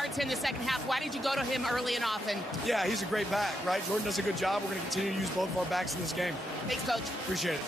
starts in the second half. Why did you go to him early and often? Yeah, he's a great back, right? Jordan does a good job. We're going to continue to use both of our backs in this game. Thanks, Coach. Appreciate it.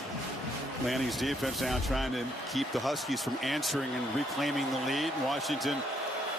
Lanning's defense now trying to keep the Huskies from answering and reclaiming the lead. Washington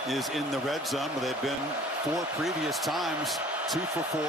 is in the red zone, where they've been 4 previous times, 2 for 4,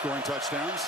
scoring touchdowns.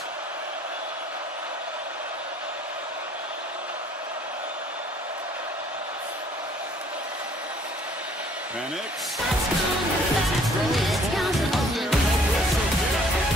Penix.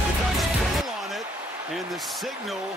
The Ducks pull on it, and the signal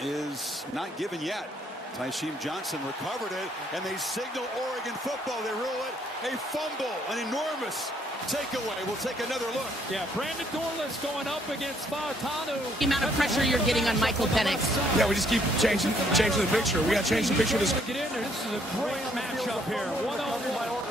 is not given yet. Tysheem Johnson recovered it, and they signal Oregon football. They rule it a fumble, an enormous takeaway. We'll take another look. Yeah, Brandon Dorless going up against Fautanu. The amount of pressure you're getting on Michael Penix. Yeah, we just keep changing the picture. We got to change the picture of this. Get in there. This is a great matchup here. 1-on-1.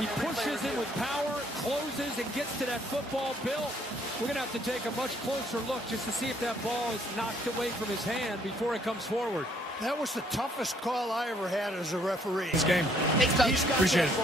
He pushes in with power, closes, and gets to that football. Bill, we're going to have to take a much closer look just to see if that ball is knocked away from his hand before it comes forward. That was the toughest call I ever had as a referee. This game. Thanks, Coach. Appreciate it.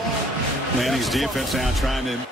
Lanning's defense now trying to.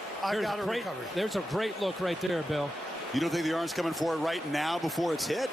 There's a great look right there, Bill. You don't think the arm's coming forward right now before it's hit?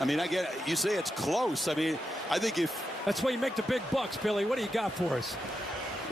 I mean, I get it. You say it's close. I mean, I think if. That's why you make the big bucks, Billy. What do you got for us?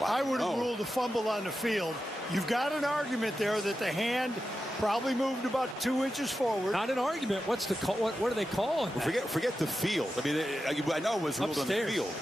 I would have ruled a fumble on the field. You've got an argument there that the hand probably moved about 2 inches forward. Not an argument. What's the call? What are they calling? Well, forget the field. I mean, I know it was ruled upstairs on the field.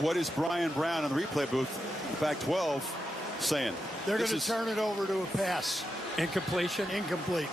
What is Brian Brown in the replay booth, Pac-12, saying? They're going to turn it over to a pass. Incompletion? Incomplete.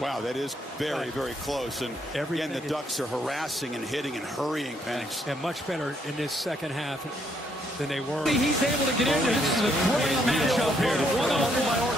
Wow, that is very, very close. And again, the Ducks are harassing and hitting and hurrying Penix. And much better in this second half than they were. He's able to get in there. This is a great matchup here. 1-on-1.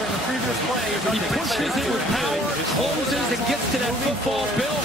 He pushes in with power, closes, and gets to that football. Bill,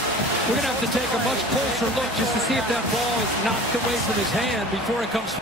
we're going to have to take a much closer look just to see if that ball is knocked away from his hand before it comes.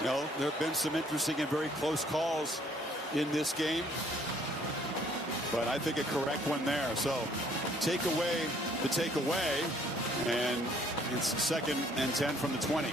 You know, there have been some interesting and very close calls in this game, but I think a correct one there. So take away the takeaway, and it's 2nd and 10 from the 20.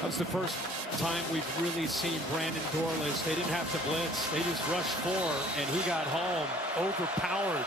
That was the first time we've really seen Brandon Dorless. They didn't have to blitz. They just rushed 4, and he got home. Overpowered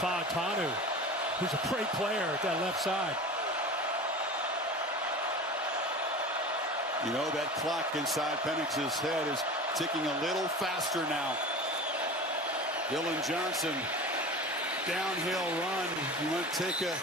Fautanu, who's a great player at that left side. You know, that clock inside Penix's head is ticking a little faster now. Dylan Johnson, downhill run. You want to take a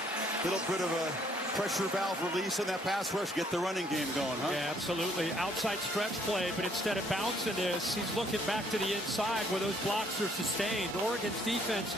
little bit of a pressure valve release on that pass rush, get the running game going, huh? Yeah, absolutely. Outside stretch play, but instead of bouncing this, he's looking back to the inside where those blocks are sustained. Oregon's defense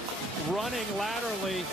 running laterally,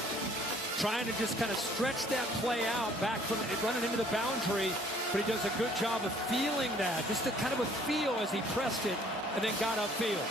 trying to just kind of stretch that play out back from running into the boundary, but he does a good job of feeling that, just a kind of a feel as he pressed it and then got upfield.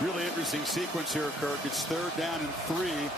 Really interesting sequence here, Kirk. It's 3rd down and 3.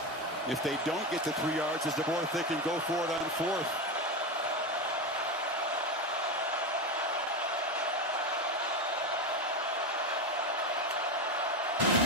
If they don't get the 3 yards, as DeBoer, they can go for it on 4th.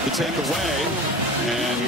The takeaway, and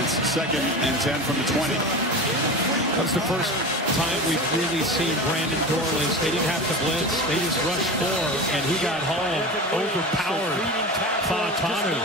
it's 2nd and 10 from the 20. That was the first time we've really seen Brandon Dorless. They didn't have to blitz. They just rushed 4, and he got home. Overpowered Fautanu,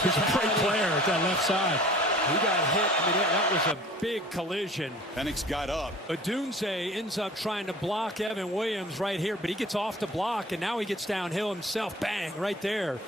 who's a great player at that left side. He got hit. I mean, that was a big collision. Penix got up. Odunze ends up trying to block Evan Williams right here, but he gets off the block, and now he gets downhill himself. Bang, right there.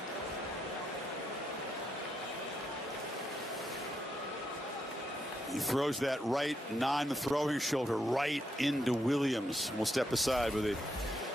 He throws that right non-throwing shoulder right into Williams. We'll step aside with the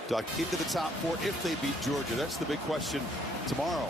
Duck into the top 4 if they beat Georgia. That's the big question tomorrow.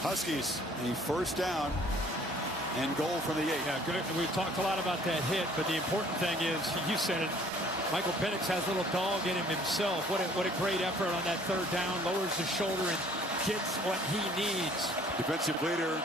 Huskies, a 1st down and goal from the 8. Yeah, good. We've talked a lot about that hit, but the important thing is, you said it, Michael Penix has a little dog in him himself. What a great effort on that 3rd down. Lowers the shoulder and gets what he needs. Defensive leader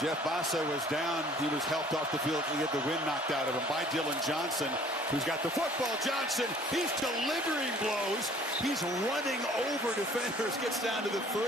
Jeff Bassa was down. He was helped off the field to get the wind knocked out of him by Dylan Johnson, who's got the football. Johnson, he's delivering blows. He's running over defenders, gets down to the 3.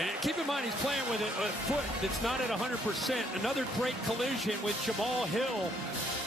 And keep in mind, he's playing with a foot that's not at 100%. Another great collision with Jamal Hill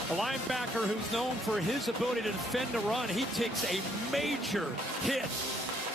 A linebacker who's known for his ability to defend the run. He takes a major hit.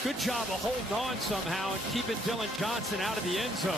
Good job of holding on somehow and keeping Dylan Johnson out of the end zone.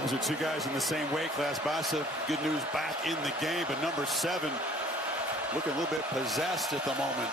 Those are two guys in the same weight class. Bassa, good news, back in the game, but number 7 looking a little bit possessed at the moment.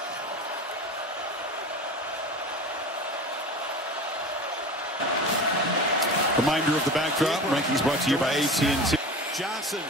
Reminder of the backdrop. Rankings brought to you by AT&T. Johnson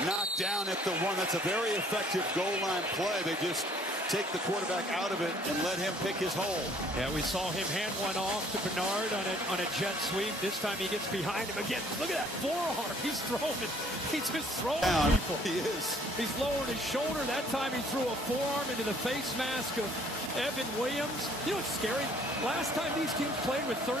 knocked down at the 1. That's a very effective goal line play. They just take the quarterback out of it and let him pick his hole. Yeah, we saw him hand one off to Bernard on a jet sweep. This time he gets behind him again. Look at that forearm. He's throwing it. He's just throwing people. He is. He's lowering his shoulder. That time he threw a forearm into the face mask of Evan Williams. You know what's scary? Last time these teams played with 13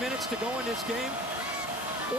minutes to go in this game,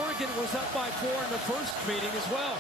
Oregon was up by 4 in the first meeting as well.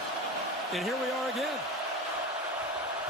And here we are again.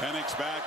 Penix back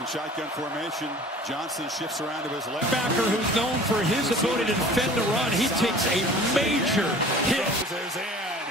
in shotgun formation. Johnson shifts around to his left. Backer who's known for his ability to defend the run. He takes a major hit. There's in.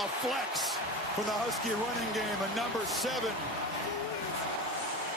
A flex from the Husky running game. A number 7.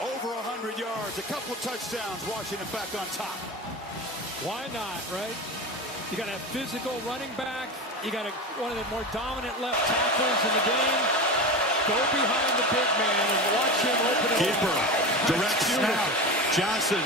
Over 100 yards. A couple of touchdowns. Washington back on top. Why not, right? You got a physical running back. You got one of the more dominant left tackles in the game. Go behind the big man and watch him open it. Keeper, direct snap. Johnson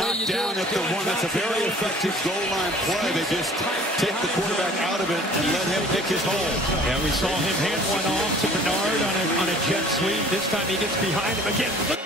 knocked down at the 1. That's a very effective goal line play. They just take the quarterback out of it and let him pick his hole. Yeah, we saw him hand one off to Bernard on a jet sweep. This time he gets behind him again.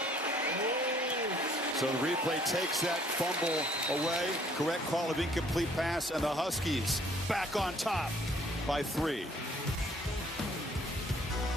So the replay takes that fumble away. Correct call of incomplete pass, and the Huskies back on top by 3.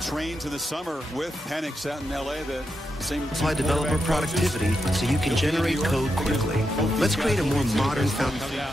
Trains in the summer with Penix out in LA. The same Apply developer productivity so you can generate code quickly. Let's create a more modern foundation. No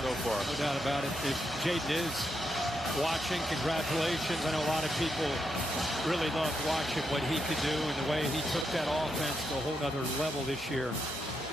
doubt about it. If Jaden is watching, congratulations. I know a lot of people really loved watching what he could do and the way he took that offense to a whole nother level this year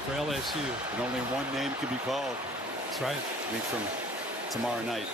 for LSU. And only one name can be called. That's right. A week from tomorrow night.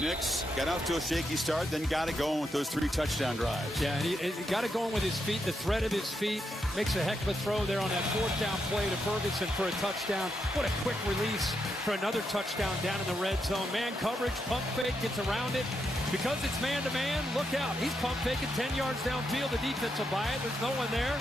Nix got off to a shaky start, then got it going with those 3 touchdown drives. Yeah, and he got it going with his feet, the threat of his feet. Makes a heck of a throw there on that 4th down play to Ferguson for a touchdown. What a quick release for another touchdown down in the red zone. Man coverage, pump fake, gets around it. Because it's man-to-man, look out. He's pump faking 10 yards downfield. The defense will buy it. There's no one there.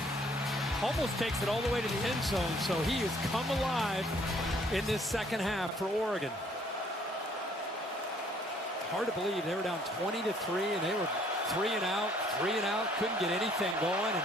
Almost takes it all the way to the end zone. So he has come alive in this second half for Oregon. Hard to believe they were down 20-3 and they were 3 and out, couldn't get anything going, and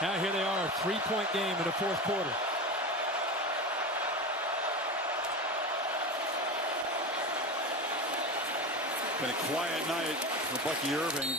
now here they are, 3-point game in the 4th quarter. Been a quiet night for Bucky Irving.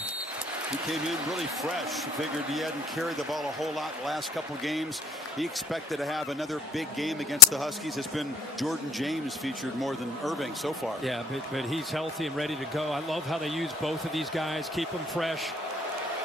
He came in really fresh. He figured he hadn't carried the ball a whole lot the last couple of games. He expected to have another big game against the Huskies. It's been Jordan James featured more than Irving so far. Yeah, but he's healthy and ready to go. I love how they use both of these guys, keep them fresh.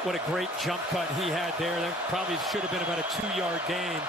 What a great jump cut he had there. That probably should have been about a 2-yard gain.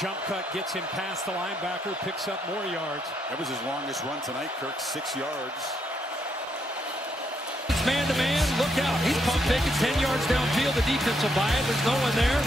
Jump cut gets him past the linebacker, picks up more yards. That was his longest run tonight, Kirk, 6 yards. Man-to-man, look out. He's pump faking 10 yards downfield. The defense will buy it. There's no one there.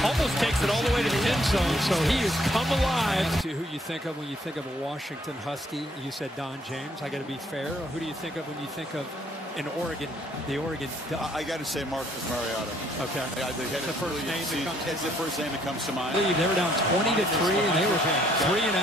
Almost takes it all the way to the end zone. So he has come alive. To who you think of when you think of a Washington Husky? You said Don James. I got to be fair. Or who do you think of when you think of an Oregon, the Oregon Duck? I got to say Marcus Mariota. Okay. It's the first name that comes to mind. They were down 20-3 and they were 3 and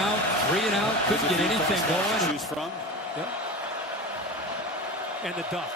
out, couldn't get anything going. Choose from. Yep. And the Duck.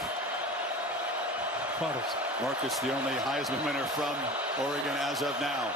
Puddles. Marcus, the only Heisman winner from Oregon as of now.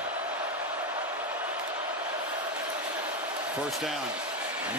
First down.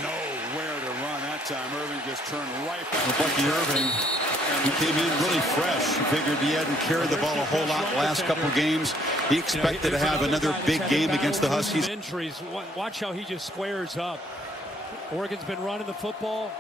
Nowhere to run that time. Irving just turned right back. Bucky Irving, he came in really fresh. He figured he hadn't carried the ball a whole lot the last couple of games. He expected to have another big game against the Huskies. Injuries. Watch how he just squares up. Oregon's been running the football.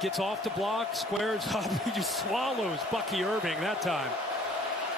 Gets off the block, squares up. He just swallows Bucky Irving that time.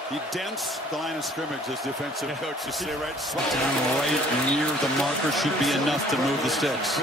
He dents the line of scrimmage, as defensive coaches say, right? Down right near the marker should be enough to move the sticks.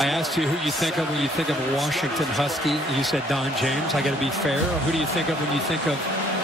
I asked you who you think of when you think of a Washington Husky. You said Don James. I got to be fair. Or who do you think of when you think of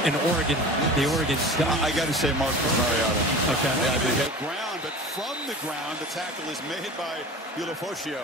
in Oregon, the Oregon. I got to say Marcus Mariota. Okay. Yeah, they hit ground, but from the ground, the tackle is made by Ulofoshio.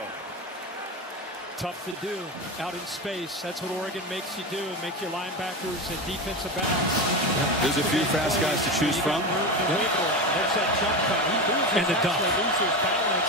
Tough to do out in space. That's what Oregon makes you do. Make your linebackers and defensive backs. There's a few fast guys to choose from. There's that jump cut. He loses, and the dump. Loses balance.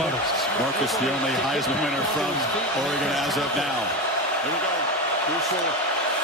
Marcus, the only Heisman winner from Oregon as of now. Here we go. Crucial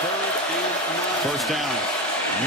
3rd and 9. First down.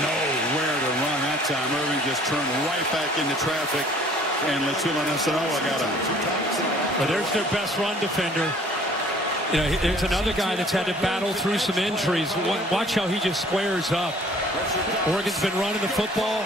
Nowhere to run that time. Irving just turned right back into traffic. And Latula Nesanoa got him. But there's their best run defender. You know, there's another guy that's had to battle through some injuries. Watch how he just squares up. Oregon's been running the football.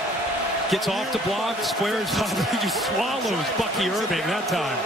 Gets off the block, squares up. He just swallows Bucky Irving that time.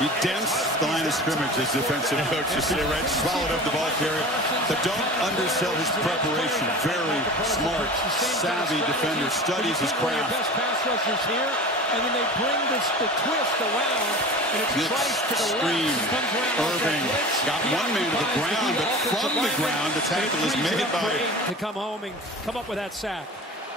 He dents the line of scrimmage, as defensive coaches say, right? Swallowed up the ball carrier. But don't undersell his preparation. Very smart, savvy defender. Studies his craft. Best pass rushers here, and then they bring the twist around, and it's Trice to the left. Comes around. Irving got one man to the ground, but from the ground, the tackle is made by... To come home and come up with that sack.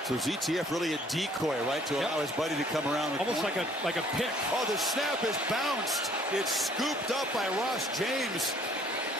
So ZTF really a decoy, right, to allow his buddy to come around. Almost like a pick. Oh, the snap is bounced. It's scooped up by Ross James.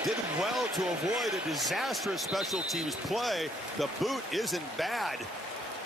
Did well to avoid a disastrous special teams play. The boot isn't bad.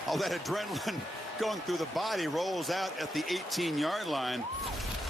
All that adrenaline going through the body rolls out at the 18-yard line.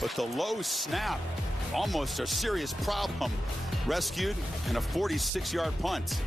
But the low snap, almost a serious problem. Rescued and a 46-yard punt.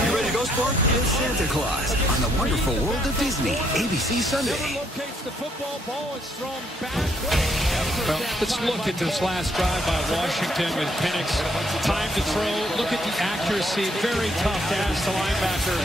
You ready to go, Sport? Santa Claus on the wonderful world of Disney. ABC Sunday. Well, let's look at this last drive by Washington with Penix. Time to throw. Look at the accuracy. Very tough to ask the linebacker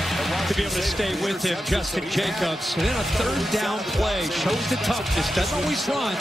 to be able to stay with him. Justin Jacobs. And then a 3rd down play. Shows the toughness. Doesn't always run,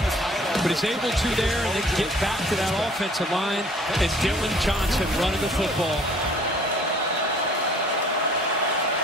but is able to there and then get back to that offensive line. And Dylan Johnson running the football.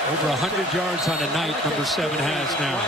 Over 100 yards on a night, number 7 has now.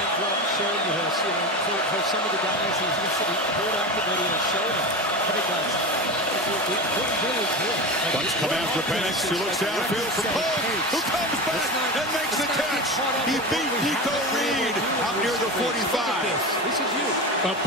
For some of the guys, he's pulled out the video and showed him. Bunch come after Penix, who looks downfield for Polk, who comes back and makes the catch. He beat Nico Reed out near the 45.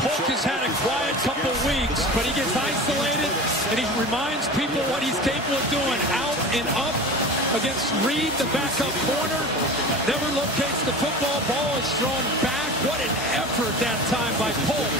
Polk has had a quiet couple weeks, but he gets isolated, and he reminds people what he's capable of doing. Out and up against Reed, the backup corner. Never locates the football. Ball is thrown back. What an effort that time by Polk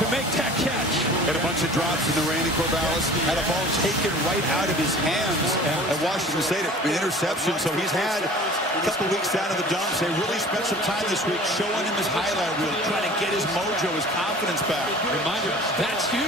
to make that catch. Had a bunch of drops in the Randy Corvallis. Had a ball taken right out of his hands at Washington State. An interception, so he's had a couple weeks down in the dumps. They really spent some time this week showing him his highlight reel, trying to get his mojo, his confidence back. Reminder, that's you.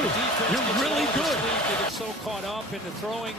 You're really good. They get so caught up in the throwing,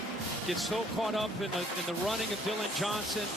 get so caught up in the running of Dylan Johnson.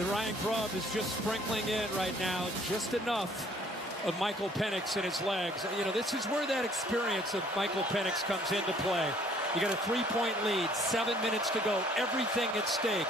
The Ryan Grubb is just sprinkling in right now, just enough of Michael Penix in his legs. You know, this is where that experience of Michael Penix comes into play. You got a 3-point lead, 7 minutes to go, everything at stake.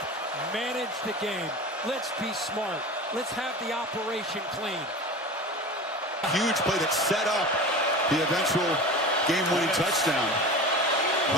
Manage the game. Let's be smart. Let's have the operation clean. Huge play that set up the eventual game-winning touchdown.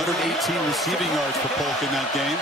118 receiving yards for Polk in that game.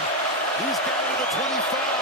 He's down to the 25.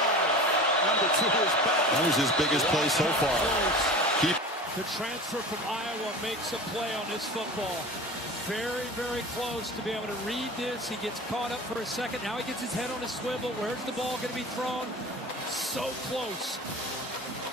Number 2 is back. That was his biggest play so far. The transfer from Iowa makes a play on this football. Very, very close to be able to read this. He gets caught up for a second. Now he gets his head on a swivel. Where's the ball going to be thrown? So close.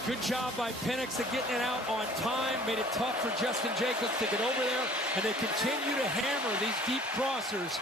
Good job by Penix of getting it out on time. Made it tough for Justin Jacobs to get over there. And they continue to hammer these deep crossers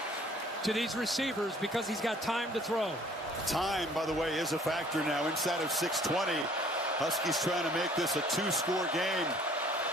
to these receivers because he's got time to throw. Time, by the way, is a factor now inside of 6:20. Huskies trying to make this a 2-score game.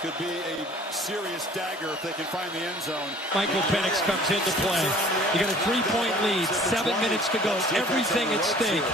Could be a serious dagger if they can find the end zone. Michael Penix comes into play. You got a 3-point lead, 7 minutes to go. Everything at stake.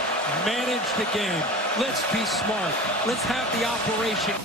Manage the game. Let's be smart. Let's have the operation.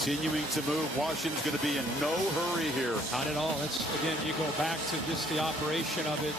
continuing to move. Washington's going to be in no hurry here. Not at all. That's, again, you go back to just the operation of it.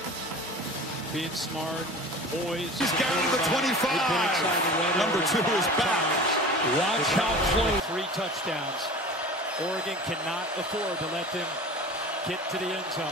Being smart, poised. He's down to the 25. Number 2 is back. Watch how close. 3 touchdowns. Oregon cannot afford to let them get to the end zone.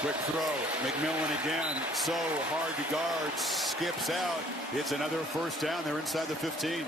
Quick throw. McMillan again. So hard to guard. Skips out. It's another first down. They're inside the 15.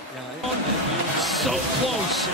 So close.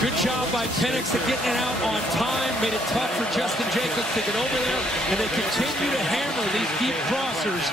Good job by Penix at getting it out on time. Made it tough for Justin Jacobs to get over there. And they continue to hammer these deep crossers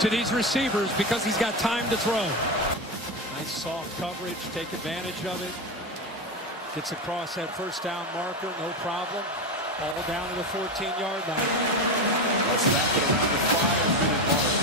to these receivers because he's got time to throw. Nice soft coverage. Take advantage of it. Gets across that first down marker. No problem. All down to the 14-yard line. Let's snap it around the 5-minute mark.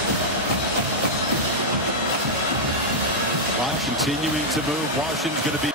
Clock continuing to move. Washington's going to be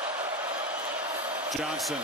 Johnson.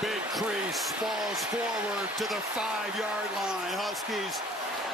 Big crease, falls forward to the 5-yard line. Huskies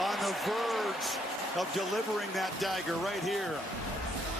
on the verge of delivering that dagger right here.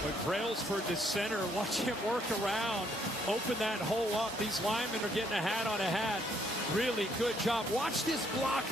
But Brailsford, the center, watch him work around, open that hole up. These linemen are getting a hat on a hat. Really good job. Watch this block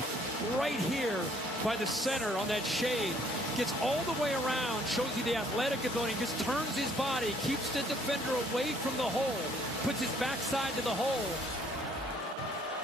right here by the center on that shade. Gets all the way around, shows you the athletic ability, just turns his body, keeps the defender away from the hole, puts his backside to the hole.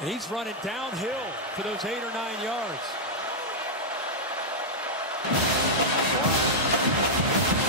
And he's running downhill for those 8 or 9 yards.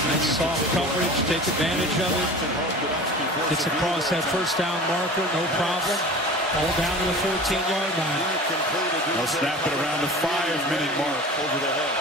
Nice soft coverage, take advantage of it. Gets across that first down marker, no problem. All down to the 14-yard line. They'll snap it around the 5-minute mark over the head.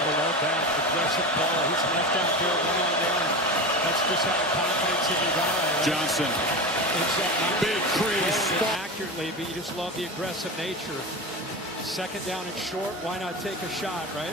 I love that aggressive ball. He's left out there one-on-one. That's just having confidence in your guy. Right? Johnson. Big crease. Accurately, but you just love the aggressive nature. Second down and short. Why not take a shot, right?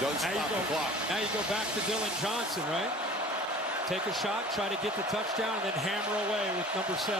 Now you go back to Dylan Johnson, right? Take a shot, try to get the touchdown, and then hammer away with number 7.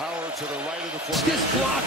Power to the right of the formation. This block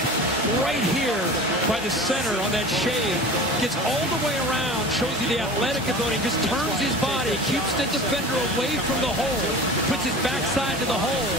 right here by the center on that shade. Gets all the way around, shows you the athletic ability, just turns his body, keeps the defender away from the hole, puts his backside to the hole.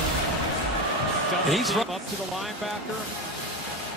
And he's up to the linebacker.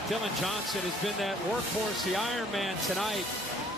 Dylan Johnson has been that workhorse, the Iron Man tonight.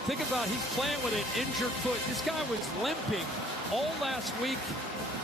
Think about, he's playing with an injured foot. This guy was limping all last week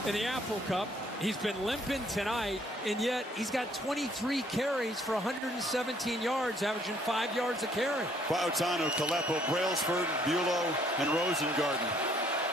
in the Apple Cup. He's been limping tonight, and yet he's got 23 carries for 117 yards, averaging 5 yards a carry. Bautano, Kalepo, Brailsford, Bulow, and Rosengarten.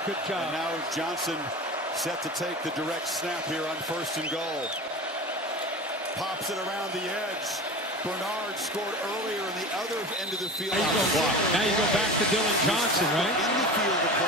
Good job. And now Johnson set to take the direct snap here on 1st and goal. Pops it around the edge. Bernard scored earlier in the other end of the field. Now you go back to Dylan Johnson, right?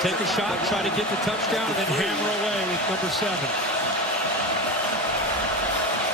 Take a shot, try to get the touchdown, and then hammer away with number 7.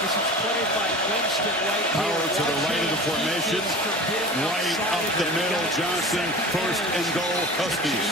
This is played by Winston right here. Power to the right of the formation. Right up the middle. Johnson, 1st and goal, Huskies.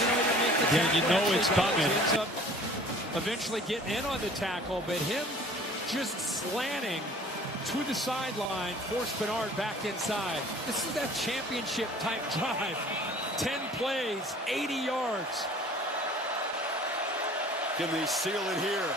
Yeah, you know it's coming. Eventually getting in on the tackle, but him just slanting to the sideline, forced Bernard back inside. This is that championship type drive. 10 plays, 80 yards. Can they seal it here?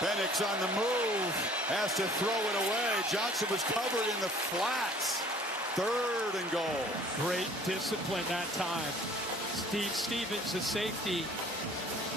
Penix on the move, has to throw it away. Johnson was covered in the flats. 3rd and goal. Great discipline that time. Steve Stevens, the safety.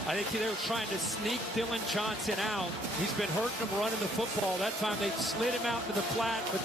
I think they were trying to sneak Dylan Johnson out. He's been hurting them running the football. That time they slid him out to the flat, but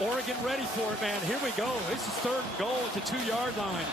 Oregon ready for it, man. Here we go. This is 3rd and goal at the 2-yard line.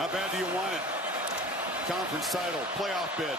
How bad do you want it? Conference title, playoff bid.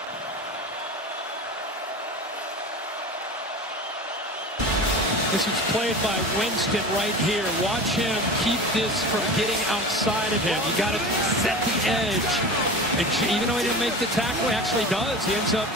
This is played by Winston right here. Watch him keep this from getting outside of him. You got to set the edge. And even though he didn't make the tackle, he actually does. He ends up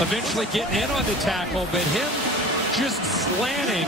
eventually getting in on the tackle, but him just slanting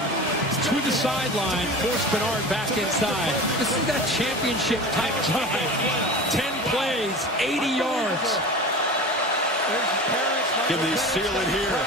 to the sideline, forced Bernard back inside. This is that championship type drive. 10 plays, 80 yards. There's Paris. Can they seal it here?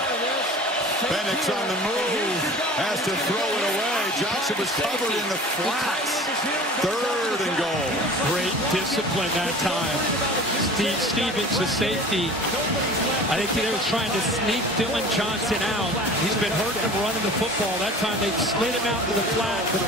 Penix on the move, has to throw it away. Johnson was covered in the flats. 3rd and goal. Great discipline that time. Steve Stevens, the safety. I think they were trying to sneak Dylan Johnson out. He's been hurting him running the football. That time they slid him out to the flat. But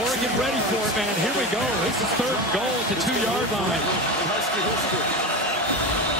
Oregon ready for it, man. Here we go. This is 3rd and goal at the 2-yard line.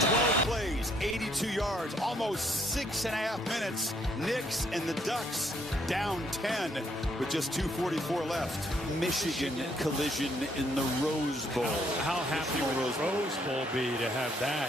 12 plays, 82 yards, almost 6.5 minutes. Knicks and the Ducks down 10 with just 2:44 left. Michigan collision in the Rose Bowl. How happy will the Rose Bowl be to have that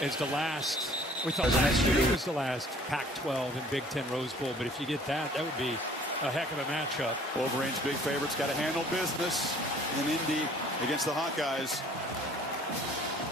as the last? We thought last year it was the last Pac-12 and Big Ten Rose Bowl, but if you get that, that would be a heck of a matchup. Wolverines big favorites, got to handle business in Indy against the Hawkeyes.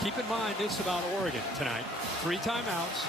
Keep in mind this about Oregon tonight. 3 timeouts,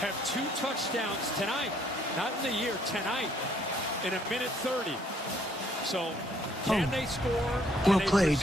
have 2 touchdowns tonight, not in the year, tonight, in 1:30. So can they score? Well played.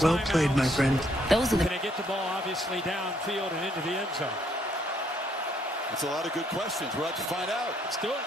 Well played, my friend. Those are the. Can they get the ball obviously downfield and into the end zone? That's a lot of good questions. We'll have to find out. Let's do it.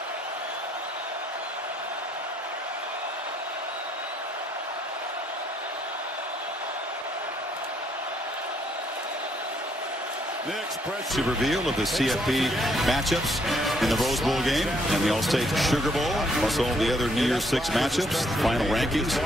To reveal of the CFP matchups in the Rose Bowl game and the All-State Sugar Bowl, plus all the other New Year's 6 matchups, the final rankings.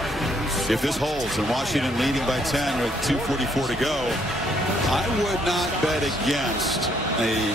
If this holds and Washington leading by 10 with 2:44 to go, I would not bet against a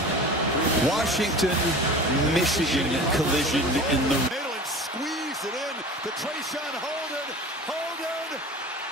Washington-Michigan collision in the middle and squeeze it in to Trayshawn Holden. Holden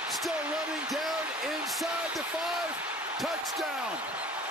still running down inside the 5. Touchdown.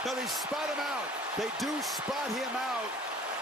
Now they spot him out. They do spot him out.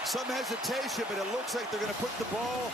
Some hesitation, but it looks like they're going to put the ball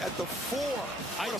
at the 4. I'm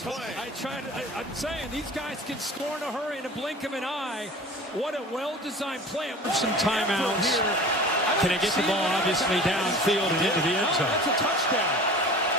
saying these guys can score in a hurry in a blink of an eye. What a well-designed play. Some timeouts. Can they get the ball obviously downfield and into the end zone? That's a touchdown.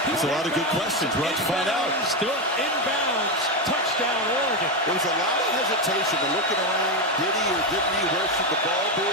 That's a lot of good questions. We'll have to find out. Still inbounds. Touchdown, Oregon. There was a lot of hesitation. They're looking around. Did he or didn't he? Where should the ball be?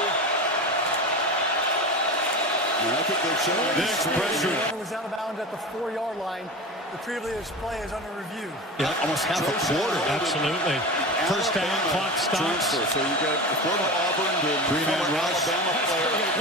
And I think they're showing this pressure. It was out of bounds at the 4-yard line. The previous play is under review. Yeah, almost half a quarter. Absolutely. First down, clock stops. So you got the former Auburn, the 3-man rush.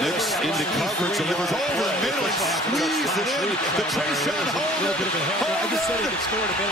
Knicks into coverage, delivers over the middle and squeeze it in. The Trayshawn Holden.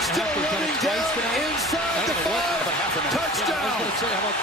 Still running down inside the 5. Touchdown.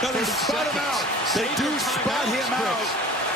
Now they spot him out. They do spot him out.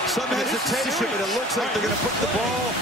Some hesitation, but it looks like they're going to put the ball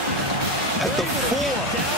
at the 4.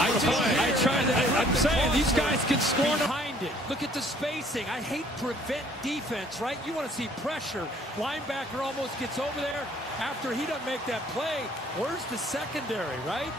I'm saying these guys can score behind it. Look at the spacing. I hate prevent defense, right? You want to see pressure. Linebacker almost gets over there after he doesn't make that play. Where's the secondary, right?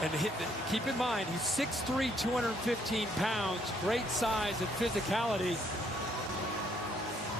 And keep in mind, he's 6'3", 215 pounds. Great size and physicality.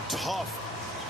Tough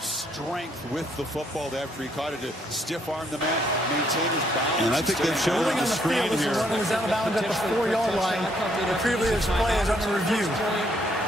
strength with the football after he caught it to stiff arm the man, maintain his balance. And I think they've shown on the screen here. It was out of bounds at the 4-yard line. The previous play is under review.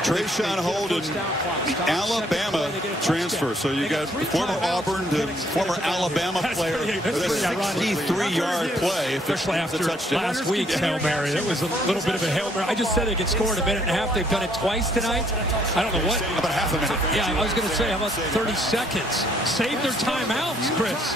Trayshawn Holden, the Alabama transfer. So you got former Auburn to former Alabama player with a 63-yard play. Especially after last week's Hail Mary. It was a little bit of a Hail Mary. I just said they could score in a minute and a half. They've done it twice tonight. I don't know what. About half a minute. Yeah, I was going to say, how about 30 seconds? Save their timeouts, Chris.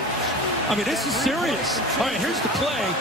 I mean, this is serious. All right, here's the play.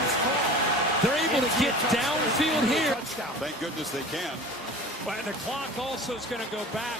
They're able to get downfield here. Thank goodness they can. And the clock also is going to go back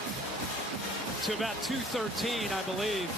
to about 2:13, I believe.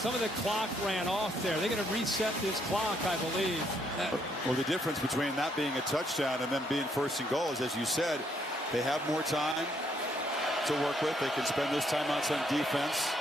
Some of the clock ran off there. They're going to reset this clock, I believe. Well, the difference between that being a touchdown and them being 1st and goal is, as you said, they have more time to work with. They can spend those timeouts on defense.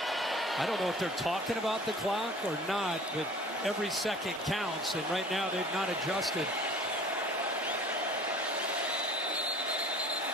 I don't know if they're talking about the clock or not, but every second counts, and right now they've not adjusted.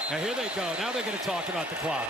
Now here they go. Now they're going to talk about the clock.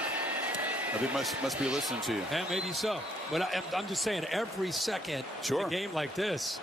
They must be listening to you. Yeah, maybe so. But I'm just saying, every second in a game like this,